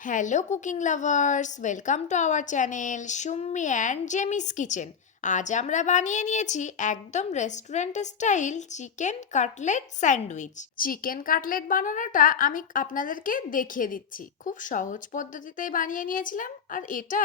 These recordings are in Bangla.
Hello cooking lovers, welcome to our channel Summi and Jemis kitchen. আজ আমরা বানিয়ে নিয়েছি একদম restaurant style chicken cutlet sandwich. Chicken cutlet বানানোটা আমি আপনাদেরকে দেখিয়ে দিচ্ছি। খুব সহজ পদ্ধতিতেই বানিয়ে নিয়েছিলাম, আর এটা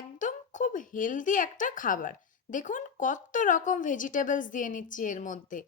একদম খুব হেলদি একটা খাবার। দেখুন কত রকম ভেজিটেবলস দিয়ে নিচ্ছি এর মধ্যে।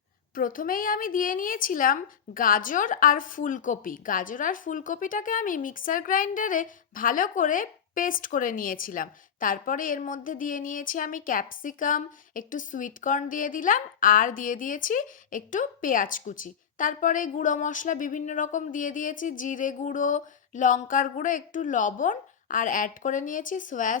প্রথমেই আমি দিয়ে নিয়েছিলাম গাজর আর ফুলকপি। গাজর আর ফুলকপিটাকে আমি মিক্সার গ্রাইন্ডারে ভালো করে পেস্ট করে নিয়েছিলাম। তারপরে এর মধ্যে দিয়ে নিয়েছি আমি ক্যাপসিকাম, একটু সুইট কর্ন দিয়ে দিলাম, আর দিয়ে দিয়েছি একটু পেঁয়াজ কুচি। তারপরে গুঁড়ো মশলা বিভিন্ন রকম দিয়ে দিয়েছি, জিরে গুঁড়ো, লঙ্কার গুঁড়ো, একটু লবণ, আর অ্যাড করে নিয়েছি সয়া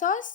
সস,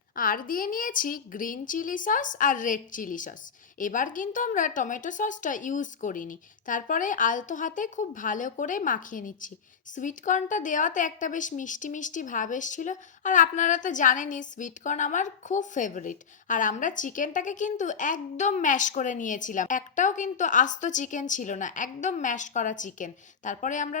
আর দিয়ে নিয়েছি গ্রিন চিলি সস আর রেড চিলি সস। এবার কিন্তু আমরা টমেটো সসটা ইউজ করিনি। তারপরে আলতো হাতে খুব ভালো করে মাখিয়ে নিচ্ছি। সুইট কর্নটা দেওয়াতে একটা বেশ মিষ্টি মিষ্টি ভাব এসেছিল। আর আপনারা তো জানেনই সুইট কর্ন আমার খুব ফেভারিট। আর আমরা চিকেনটাকে কিন্তু একদম ম্যাশ করে নিয়েছিলাম, একটাও কিন্তু আস্ত চিকেন ছিল না, একদম ম্যাশ করা চিকেন। তারপরে আমরা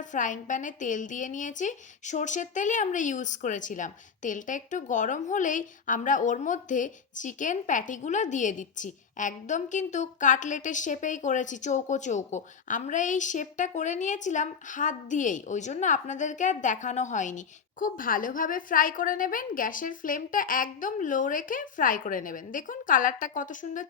ফ্রাইং প্যানে তেল দিয়ে নিয়েছি, সর্ষের তেলই আমরা ইউজ করেছিলাম। তেলটা একটু গরম হলেই আমরা ওর মধ্যে চিকেন প্যাটিগুলো দিয়ে দিচ্ছি। একদম কিন্তু কাটলেটের শেপেই করেছি, চৌকো চৌকো। আমরা এই শেপটা করে নিয়েছিলাম হাত দিয়েই, ওই জন্য আপনাদেরকে আর দেখানো হয়নি। খুব ভালোভাবে ফ্রাই করে নেবেন, গ্যাসের ফ্লেমটা একদম লো রেখে ফ্রাই করে নেবেন। দেখুন কালারটা কত সুন্দর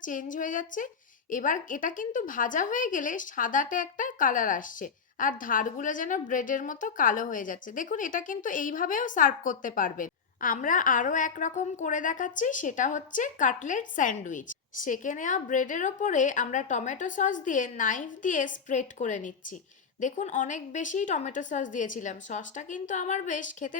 চেঞ্জ হয়ে যাচ্ছে। এবার এটা কিন্তু ভাজা হয়ে গেলে সাদাটে একটা কালার আসছে, আর ধারগুলো যেন ব্রেডের মতো কালো হয়ে যাচ্ছে। দেখুন এটা কিন্তু এইভাবেও সার্ভ করতে পারবেন। আমরা আরও একরকম করে দেখাচ্ছি, সেটা হচ্ছে কাটলেট স্যান্ডউইচ। সেকে নেওয়া ব্রেডের ওপরে আমরা টমেটো সস দিয়ে নাইফ দিয়ে স্প্রেড করে নিচ্ছি। দেখুন অনেক বেশি টমেটো সস দিয়েছিলাম, সসটা কিন্তু আমার বেশ খেতে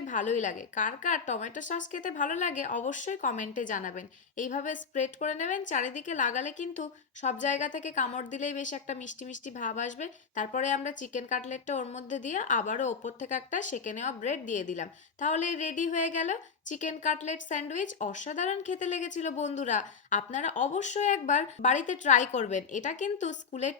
ভালোই লাগে। কার কার টমেটো সস খেতে ভালো লাগে অবশ্যই কমেন্টে জানাবেন। এইভাবে স্প্রেড করে নেবেন, চারিদিকে লাগালে কিন্তু সব জায়গা থেকে কামড় দিলেই বেশ একটা মিষ্টি মিষ্টি ভাব আসবে। তারপরে আমরা চিকেন কাটলেটটা ওর মধ্যে দিয়ে আবারও ওপর থেকে একটা সেকে নেওয়া ব্রেড দিয়ে দিলাম। তাহলে রেডি হয়ে গেল চিকেন কাটলেট স্যান্ডউইচ। অসাধারণ খেতে লেগেছিল বন্ধুরা। আপনারা অবশ্যই একবার বাড়িতে ট্রাই করবেন। এটা কিন্তু স্কুলের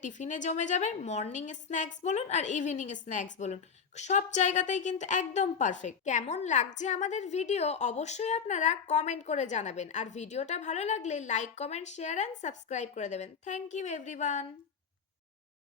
টিফিনে জমে যাবে, মর্নিং স্ন্যাক্স বলুন আর ইভিনিং স্ন্যাক্স বলুন, সব জায়গাতেই কিন্তু একদম পারফেক্ট। কেমন লাগছে আমাদের ভিডিও অবশ্যই আপনারা কমেন্ট করে জানাবেন, আর ভিডিওটা ভালো লাগলে like, comment, share and subscribe করে দেবেন। Thank you everyone.